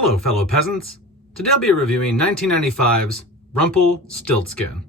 Hello, fellow peasants. Today I'll be reviewing 1995's Rumpelstiltskin.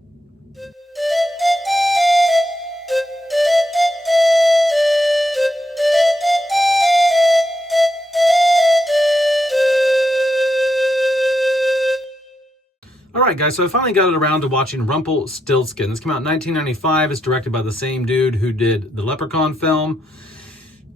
Alright guys, so I finally got around to watching Rumpelstiltskin. This came out in 1995. It's directed by the same dude who did the Leprechaun film.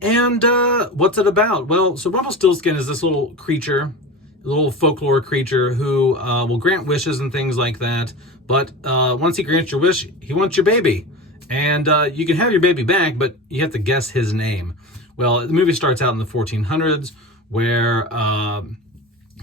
And what's it about? Well, so Rumpelstiltskin is this little creature, a little folklore creature who will grant wishes and things like that. But once he grants your wish, he wants your baby. And you can have your baby back, but you have to guess his name. Well, the movie starts out in the 1400s where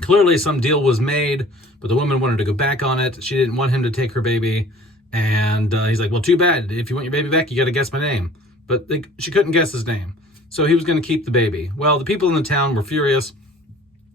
clearly some deal was made, but the woman wanted to go back on it. She didn't want him to take her baby. And he's like, well, too bad. If you want your baby back, you got to guess my name. But she couldn't guess his name. So he was going to keep the baby. Well, the people in the town were furious.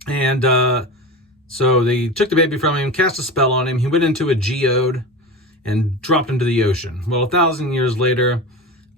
And so they took the baby from him, cast a spell on him. He went into a geode and dropped into the ocean. Well, 1,000 years later,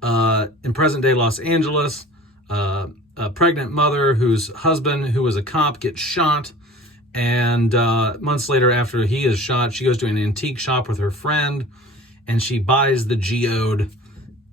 in present-day Los Angeles, a pregnant mother whose husband, who was a cop, gets shot. And months later, after he is shot, she goes to an antique shop with her friend, and she buys the geode,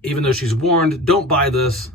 even though she's warned, don't buy this.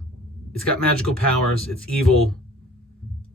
It's got magical powers. It's evil.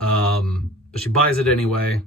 But she buys it anyway.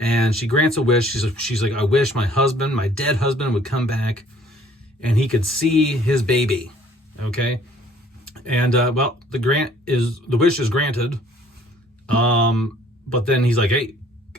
And she grants a wish. She's like, I wish my husband, my dead husband, would come back and he could see his baby. Okay? And, well, the wish is granted. But then he's like, hey,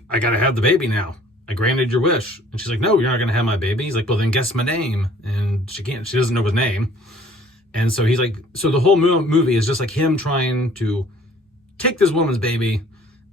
I gotta have the baby now. I granted your wish. And she's like, no, you're not gonna have my baby. He's like, well, then guess my name. And she doesn't know his name. And so he's like, so the whole movie is just like him trying to take this woman's baby,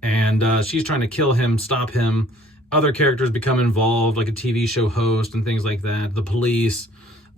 and she's trying to kill him, stop him. Other characters become involved, like a TV show host and things like that. The police.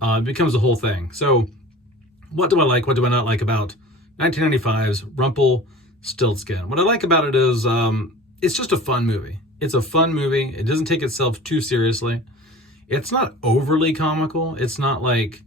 It becomes the whole thing. So what do I like? What do I not like about 1995's Rumpelstiltskin? What I like about it is it's just a fun movie. It's a fun movie. It doesn't take itself too seriously. It's not overly comical. It's not like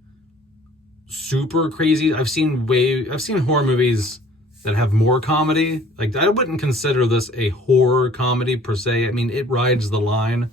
super crazy. I've seen horror movies that have more comedy. Like, I wouldn't consider this a horror comedy per se. I mean, it rides the line,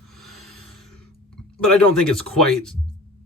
but I don't think it's quite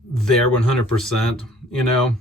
there 100%, you know?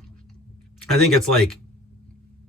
I think it's like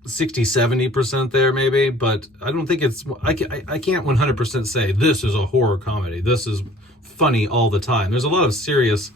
60-70% there maybe, but I don't think it's, I can't 100% say this is a horror comedy. This is funny all the time. There's a lot of serious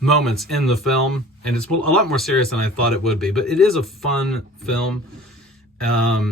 moments in the film, and it's a lot more serious than I thought it would be, but it is a fun film.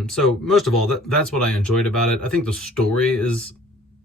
So most of all, that's what I enjoyed about it. I think the story is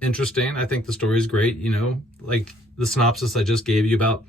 interesting. I think the story is great, you know, like the synopsis I just gave you about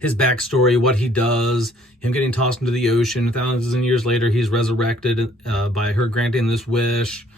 his backstory, what he does, him getting tossed into the ocean. 1,000 years later, he's resurrected by her granting this wish.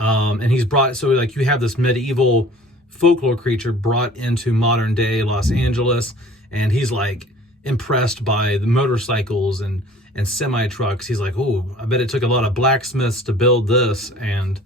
And he's brought, so like you have this medieval folklore creature brought into modern day Los Angeles, and he's like impressed by the motorcycles and semi trucks. He's like, oh, I bet it took a lot of blacksmiths to build this and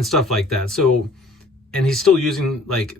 stuff like that. So, and he's still using like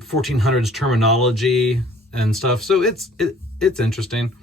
1400s terminology and stuff. So it's interesting.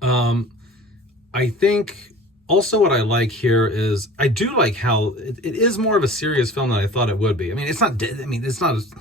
I think also what I like here is I do like how it is more of a serious film than I thought it would be. I mean, it's not, when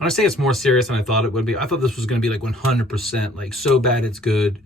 I say it's more serious than I thought it would be, I thought this was going to be like 100%, like so bad it's good,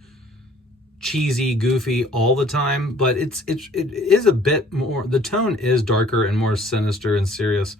cheesy, goofy all the time. But it is a bit more, the tone is darker and more sinister and serious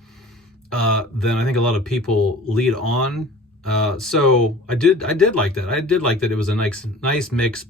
than I think a lot of people lead on. So I did like that. I did like that it was a nice mix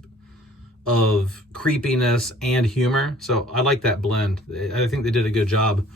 of creepiness and humor. So I like that blend. I think they did a good job.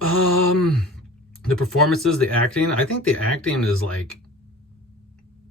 The performances, the acting, I think the acting is like,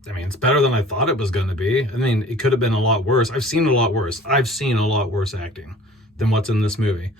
I mean, it's better than I thought it was going to be. I mean, it could have been a lot worse. I've seen a lot worse acting than what's in this movie.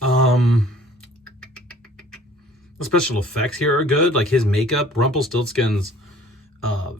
The special effects here are good. Like his makeup, Rumpelstiltskin's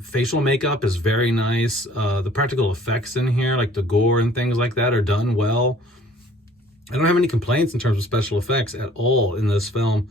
facial makeup is very nice. The practical effects in here, like the gore and things like that, are done well. I don't have any complaints in terms of special effects at all in this film.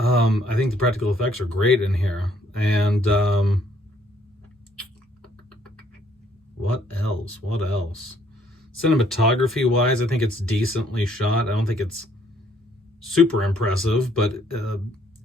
I think the practical effects are great in here. And what else? Cinematography wise, I think it's decently shot. I don't think it's super impressive, but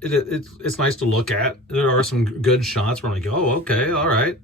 it's nice to look at. There are some good shots where I'm like, oh, okay, all right.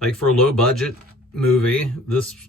Like for a low budget movie, this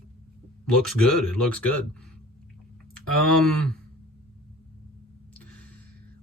looks good. It looks good.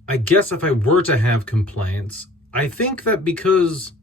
I guess if I were to have complaints, I think that because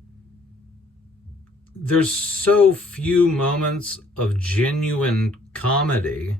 there's so few moments of genuine comedy,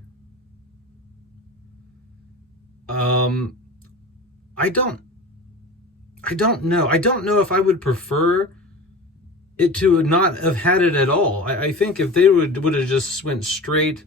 I don't know. I don't know if I would prefer it to not have had it at all. I think if they would have just went straight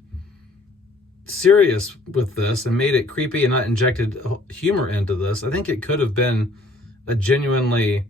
serious with this and made it creepy and not injected humor into this, I think it could have been a genuinely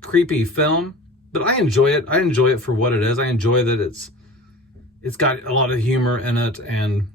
creepy film. But I enjoy it. I enjoy it for what it is. I enjoy that it's got a lot of humor in it and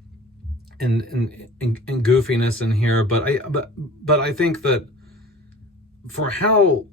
goofiness in here. But I think that for how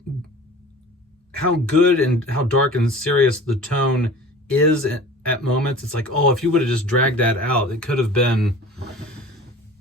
good and how dark and serious the tone is at moments, it's like, oh, if you would have just dragged that out, it could have been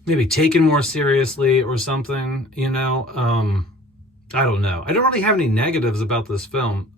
maybe taken more seriously or something, you know? I don't know. I don't really have any negatives about this film,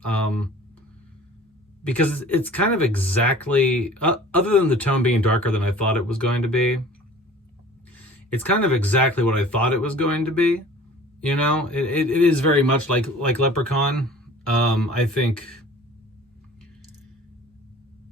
because it's kind of exactly, other than the tone being darker than I thought it was going to be, it's kind of exactly what I thought it was going to be. You know, it is very much like Leprechaun. I think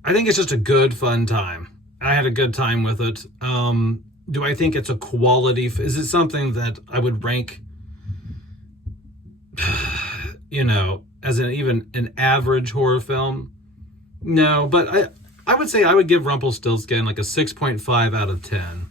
it's just a good, fun time. I had a good time with it. Do I think it's a quality? Is it something that I would rank, you know, as even an average horror film? No, but I would say I would give Rumpelstiltskin like a 6.5 out of 10.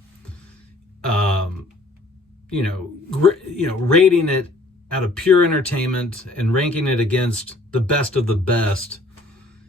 You know, rating it out of pure entertainment and ranking it against the best of the best,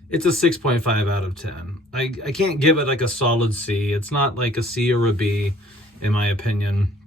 it's a 6.5 out of 10. I can't give it like a solid C. It's not like a C or a B, in my opinion.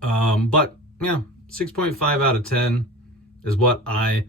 But yeah, 6.5 out of 10 is what I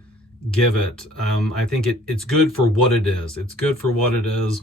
give it. I think it's good for what it is. It's good for what it is.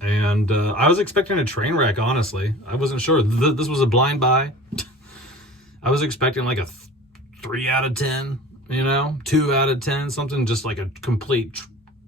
And I was expecting a train wreck, honestly. I wasn't sure. This was a blind buy. I was expecting like a 3 out of 10, you know, 2 out of 10, something just like a complete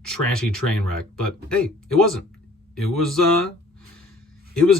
trashy train wreck. But hey, it wasn't. It was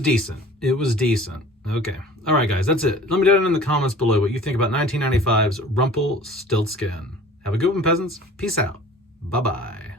decent. It was decent. Okay. All right, guys, that's it. Let me know in the comments below what you think about 1995's Rumpelstiltskin. Have a good one, peasants. Peace out. Bye-bye.